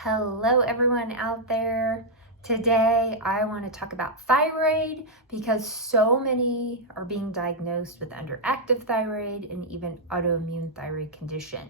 Hello everyone out there. Today I want to talk about thyroid because so many are being diagnosed with underactive thyroid and even autoimmune thyroid condition.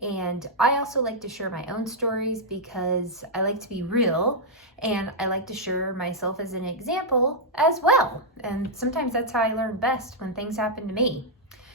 And I also like to share my own stories because I like to be real and I like to share myself as an example as well. And sometimes that's how I learn best, when things happen to me.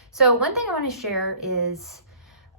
So one thing I want to share is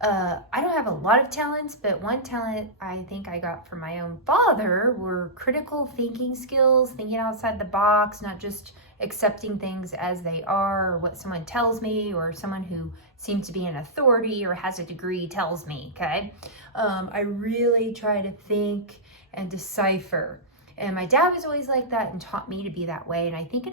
I don't have a lot of talents, but one talent I think I got from my own father were critical thinking skills, thinking outside the box, not just accepting things as they are, or what someone tells me, or someone who seems to be an authority or has a degree tells me, okay? I really try to think and decipher. And my dad was always like that and taught me to be that way. And I think in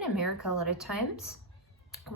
America, a lot of times,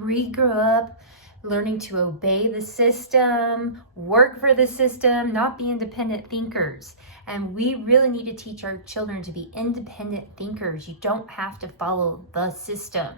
we grew up learning to obey the system, work for the system, not be independent thinkers. And we really need to teach our children to be independent thinkers. You don't have to follow the system.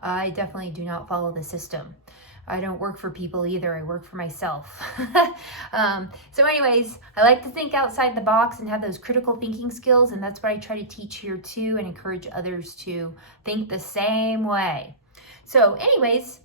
I definitely do not follow the system. I don't work for people either. I work for myself. So anyways, I like to think outside the box and have those critical thinking skills. And that's what I try to teach here too, and encourage others to think the same way. So anyways,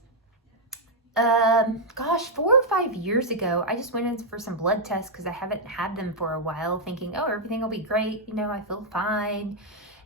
4 or 5 years ago, I just went in for some blood tests because I haven't had them for a while, thinking, oh, everything will be great. I feel fine.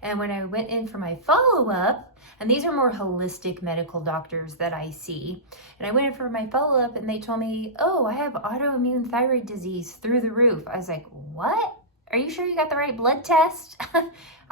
And when I went in for my follow-up, and these are more holistic medical doctors that I see, and I went in for my follow-up and they told me, oh, I have autoimmune thyroid disease through the roof. I was like, what? Are you sure you got the right blood test?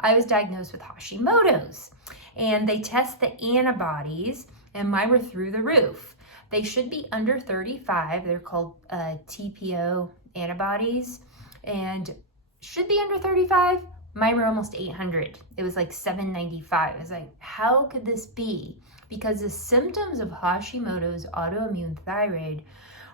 I was diagnosed with Hashimoto's, and they test the antibodies, and mine were through the roof. They should be under 35. They're called TPO antibodies and should be under 35. Mine were almost 800. It was like 795. I was like, how could this be? Because the symptoms of Hashimoto's autoimmune thyroid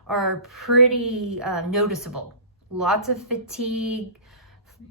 are pretty noticeable. Lots of fatigue,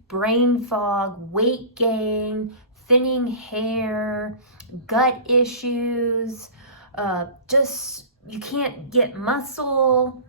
brain fog, weight gain, thinning hair, gut issues, you can't get muscle,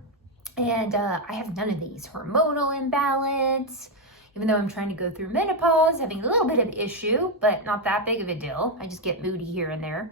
and I have none of these. Hormonal imbalance, even though I'm trying to go through menopause, having a little bit of issue, but not that big of a deal. I just get moody here and there.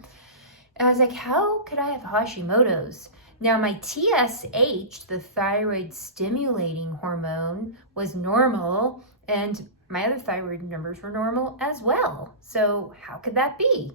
And I was like, how could I have Hashimoto's? Now my TSH, the thyroid stimulating hormone, was normal, and my other thyroid numbers were normal as well. So how could that be?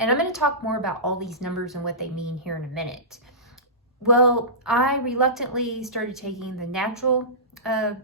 And I'm going to talk more about all these numbers and what they mean here in a minute. Well, I reluctantly started taking the natural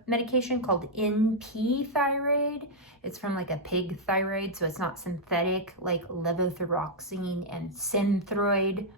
medication called NP thyroid. It's from like a pig thyroid, so it's not synthetic like levothyroxine and Synthroid.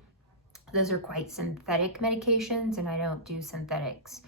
Those are quite synthetic medications, and I don't do synthetics.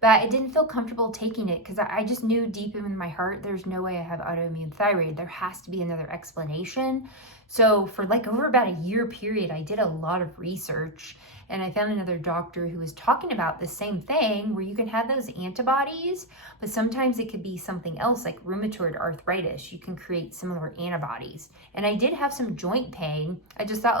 But I didn't feel comfortable taking it because I just knew deep in my heart, there's no way I have autoimmune thyroid. There has to be another explanation. So for like over about a year period, I did a lot of research, and I found another doctor who was talking about the same thing, where you can have those antibodies, but sometimes it could be something else like rheumatoid arthritis. You can create similar antibodies. And I did have some joint pain. I just thought,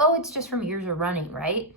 oh, it's just from years of running, right?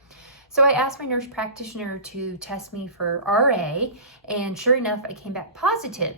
So I asked my nurse practitioner to test me for RA, and sure enough, I came back positive.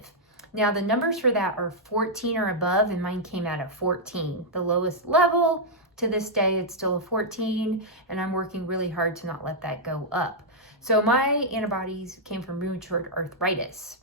Now the numbers for that are 14 or above, and mine came out at 14. The lowest level, to this day, it's still a 14, and I'm working really hard to not let that go up. So my antibodies came from rheumatoid arthritis.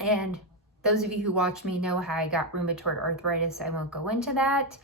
And those of you who watch me know how I got rheumatoid arthritis. I won't go into that.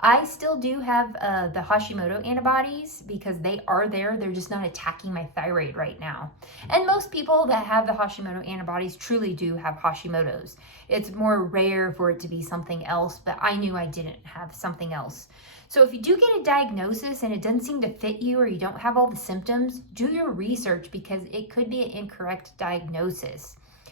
I still do have the Hashimoto antibodies because they are there. They're just not attacking my thyroid right now. And most people that have the Hashimoto antibodies truly do have Hashimoto's. It's more rare for it to be something else, but I knew I didn't have something else. So if you do get a diagnosis and it doesn't seem to fit you, or you don't have all the symptoms, do your research because it could be an incorrect diagnosis.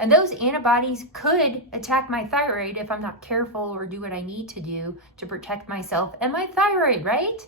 And those antibodies could attack my thyroid if I'm not careful or do what I need to do to protect myself and my thyroid, right?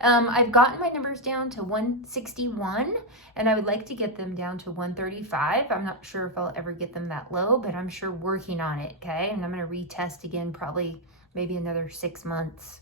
I've gotten my numbers down to 161, and I would like to get them down to 135. I'm not sure if I'll ever get them that low, but I'm sure working on it, okay? And I'm going to retest again probably maybe another 6 months.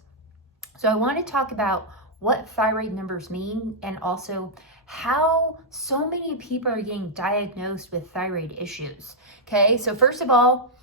So I want to talk about what thyroid numbers mean, and also how so many people are getting diagnosed with thyroid issues. Okay, so first of all,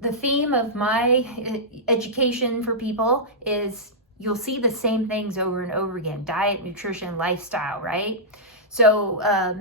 the theme of my education for people is you'll see the same things over and over again: diet, nutrition, lifestyle, right? So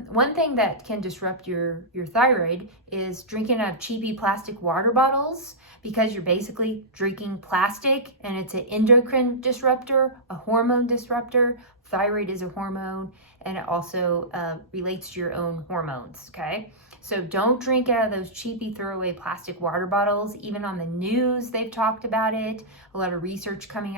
one thing that can disrupt your thyroid is drinking out of cheapy plastic water bottles, because you're basically drinking plastic, and it's an endocrine disruptor, a hormone disruptor. Thyroid is a hormone, and it also relates to your own hormones, okay? So don't drink out of those cheapy throwaway plastic water bottles. Even on the news, they've talked about it. A lot of research coming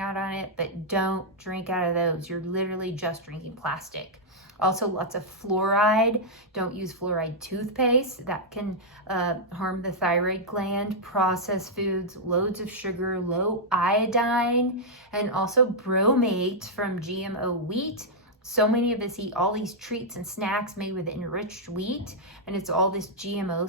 out on it, but don't drink out of those. You're literally just drinking plastic. Also, lots of fluoride. Don't use fluoride toothpaste. That can harm the thyroid gland. Processed foods, loads of sugar, low iodine, and also bromate from GMO wheat. So many of us eat all these treats and snacks made with enriched wheat, and it's all this GMO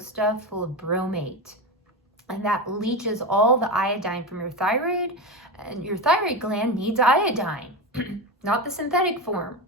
stuff full of bromate. And that leaches all the iodine from your thyroid, and your thyroid gland needs iodine, not the synthetic form.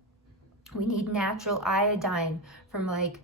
We need natural iodine from like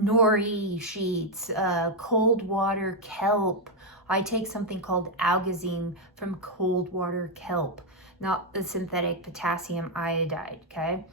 nori sheets, cold water kelp. I take something called algazine from cold water kelp, not the synthetic potassium iodide, okay?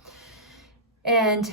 And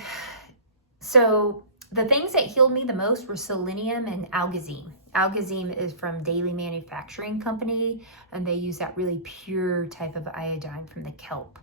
so the things that healed me the most were selenium and algazine. Algazine is from Daily Manufacturing Company, and they use that really pure type of iodine from the kelp.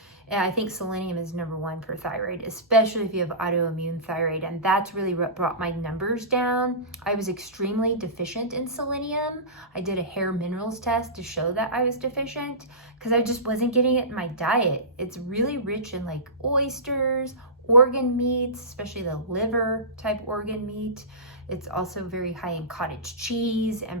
And I think selenium is number one for thyroid, especially if you have autoimmune thyroid. And that's really what brought my numbers down. I was extremely deficient in selenium. I did a hair minerals test to show that I was deficient because I just wasn't getting it in my diet. It's really rich in like oysters, organ meats, especially the liver type organ meat. It's also very high in cottage cheese and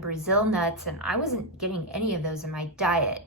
Brazil nuts. And I wasn't getting any of those in my diet.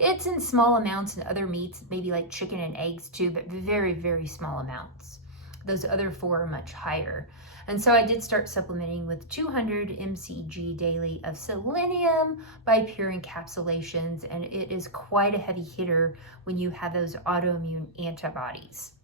It's in small amounts in other meats, maybe like chicken and eggs too, but very, very small amounts. Those other four are much higher. And so I did start supplementing with 200 mcg daily of selenium by pure encapsulations, and it is quite a heavy hitter when you have those autoimmune antibodies.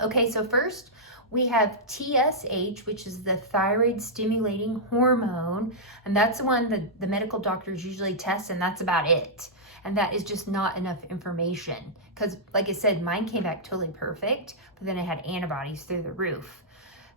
Okay, so first we have TSH, which is the thyroid stimulating hormone, and that's the one that the medical doctors usually test, and that's about it. And that is just not enough information because, like I said, mine came back totally perfect, but then I had antibodies through the roof.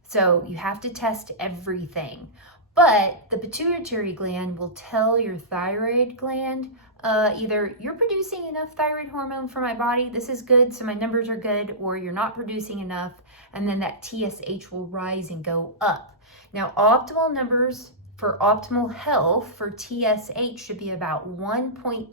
So you have to test everything. But the pituitary gland will tell your thyroid gland either you're producing enough thyroid hormone for my body, this is good, so my numbers are good, or you're not producing enough, and then that TSH will rise and go up. Now, optimal numbers for optimal health for TSH should be about 1.25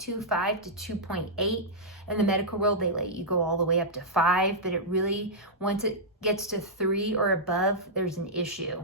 to 2.8. In the medical world, they let you go all the way up to 5, but it really, once it gets to 3 or above, there's an issue.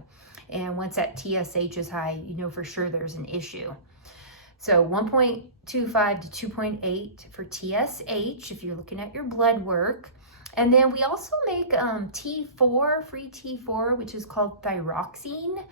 And once that TSH is high, you know for sure there's an issue. So 1.25 to 2.8 for TSH if you're looking at your blood work. And then we also make T4, free T4, which is called thyroxine.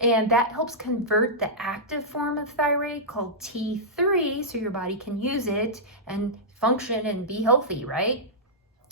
And that helps convert the active form of thyroid called T3 so your body can use it and function and be healthy, right?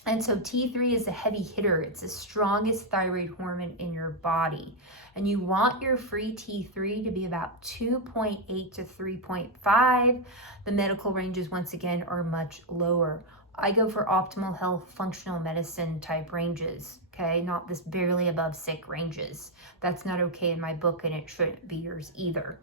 And so T3 is a heavy hitter. It's the strongest thyroid hormone in your body. And you want your free T3 to be about 2.8 to 3.5. The medical ranges, once again, are much lower. I go for optimal health, functional medicine type ranges, okay? Not this barely above sick ranges. That's not okay in my book, and it shouldn't be yours either.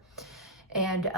And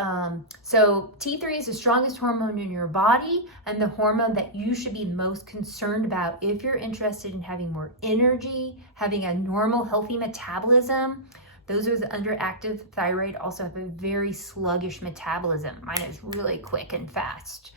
so T3 is the strongest hormone in your body and the hormone that you should be most concerned about if you're interested in having more energy, having a normal, healthy metabolism. Those are the underactive thyroid also have a very sluggish metabolism. Mine is really quick and fast.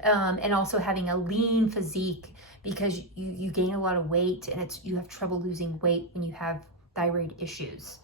And also having a lean physique because you gain a lot of weight and you have trouble losing weight when you have thyroid issues.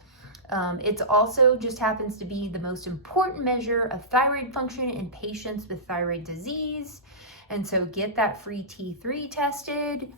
It also just happens to be the most important measure of thyroid function in patients with thyroid disease. And so get that free T3 tested.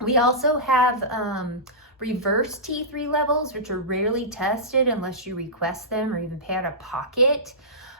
We also have reverse T3 levels, which are rarely tested unless you request them or even pay out of pocket.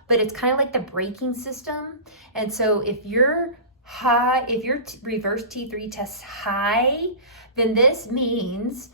But it's kind of like the braking system. And so if your high, if your reverse T3 tests high, then this means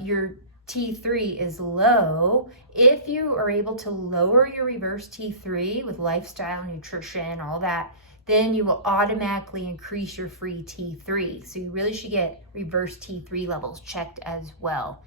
your T3 is low. If you are able to lower your reverse T3 with lifestyle, nutrition, all that, then you will automatically increase your free T3. So you really should get reverse T3 levels checked as well.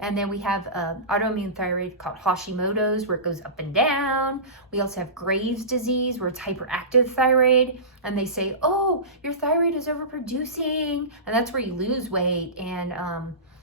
And then we have autoimmune thyroid called Hashimoto's, where it goes up and down. We also have Graves' disease, where it's hyperactive thyroid. And they say, oh, your thyroid is overproducing. And that's where you lose weight. And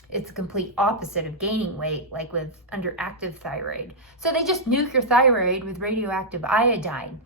it's the complete opposite of gaining weight, like with underactive thyroid. So they just nuke your thyroid with radioactive iodine.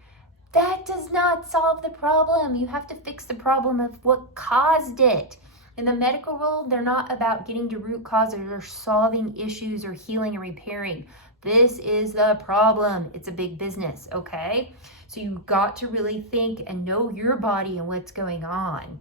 That does not solve the problem. You have to fix the problem of what caused it. In the medical world, they're not about getting to root causes or solving issues or healing and repairing. This is the problem. It's a big business, okay? So you've got to really think and know your body and what's going on.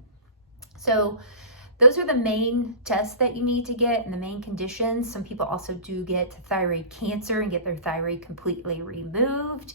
So those are the main tests that you need to get and the main conditions. Some people also do get thyroid cancer and get their thyroid completely removed.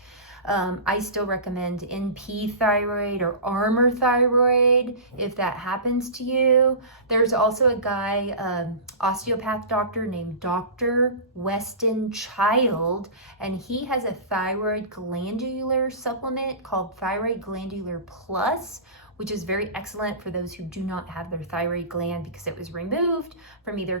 I still recommend NP thyroid or Armour thyroid if that happens to you. There's also a guy, osteopath doctor named Dr. Weston Child, and he has a thyroid glandular supplement called Thyroid Glandular Plus, which is very excellent for those who do not have their thyroid gland because it was removed from either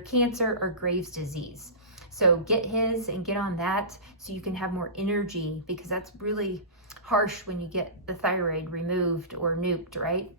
cancer or Graves' disease. So get his and get on that so you can have more energy, because that's really harsh when you get the thyroid removed or nuked, right?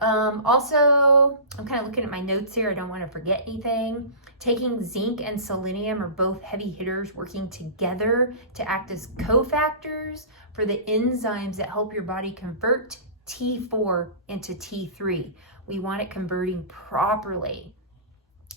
Also, I'm kind of looking at my notes here. I don't want to forget anything. Taking zinc and selenium are both heavy hitters working together to act as cofactors for the enzymes that help your body convert T4 into T3. We want it converting properly.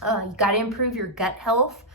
You got to improve your gut health.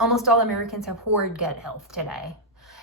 Almost all Americans have horrid gut health today.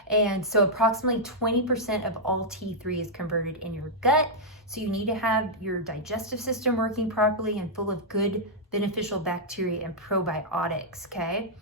And so approximately 20% of all T3 is converted in your gut. So you need to have your digestive system working properly and full of good beneficial bacteria and probiotics, okay?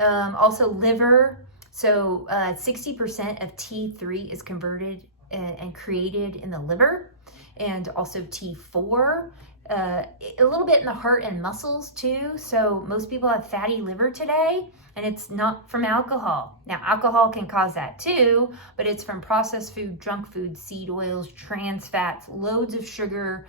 Also liver. So 60% of T3 is converted and created in the liver, and also T4. A little bit in the heart and muscles too. So most people have fatty liver today, and it's not from alcohol. Now, alcohol can cause that too, but it's from processed food, junk food, seed oils, trans fats, loads of sugar.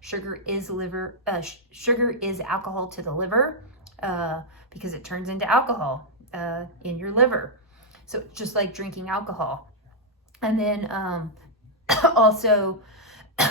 Sugar is alcohol to the liver because it turns into alcohol in your liver. So it's just like drinking alcohol. And then also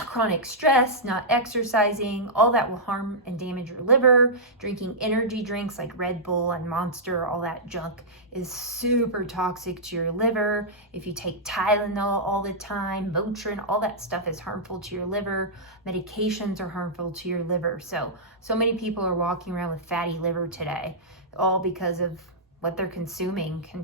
chronic stress, not exercising, all that will harm and damage your liver. Drinking energy drinks like Red Bull and Monster, all that junk is super toxic to your liver. If you take Tylenol all the time, Motrin, all that stuff is harmful to your liver. Medications are harmful to your liver. So many people are walking around with fatty liver today, all because of what they're consuming and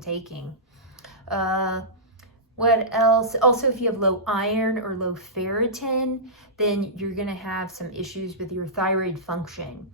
taking. What else? Also, if you have low iron or low ferritin, then you're going to have some issues with your thyroid function.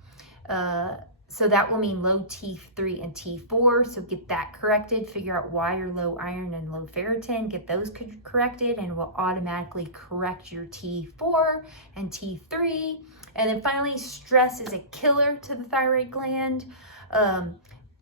So that will mean low T3 and T4. So get that corrected. Figure out why you're low iron and low ferritin. Get those corrected, and it will automatically correct your T4 and T3. And then finally, stress is a killer to the thyroid gland.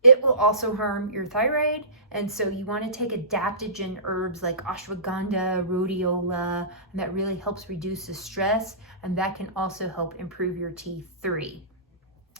It will also harm your thyroid. And so you want to take adaptogen herbs like ashwagandha, rhodiola, and that really helps reduce the stress. And that can also help improve your T3.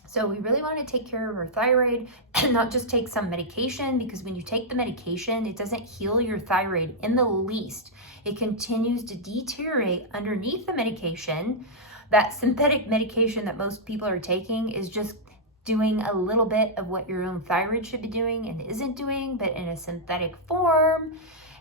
So we really want to take care of our thyroid and not just take some medication, because when you take the medication, it doesn't heal your thyroid in the least. It continues to deteriorate underneath the medication. That synthetic medication that most people are taking is just doing a little bit of what your own thyroid should be doing and isn't doing, but in a synthetic form,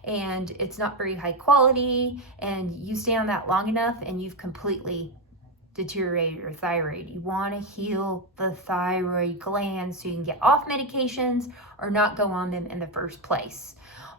and it's not very high quality, and you stay on that long enough and you've completely deteriorated your thyroid. You want to heal the thyroid gland so you can get off medications or not go on them in the first place.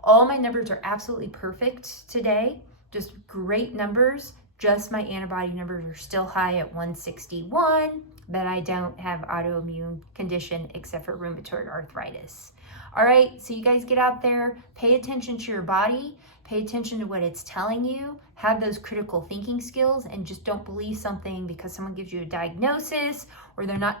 All my numbers are absolutely perfect today, just great numbers. Just my antibody numbers are still high at 161. that I don't have autoimmune condition except for rheumatoid arthritis. All right, so you guys get out there, pay attention to your body, pay attention to what it's telling you, have those critical thinking skills, and just don't believe something because someone gives you a diagnosis or they're not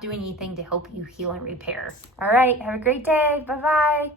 doing anything to help you heal and repair. All right, have a great day. Bye-bye.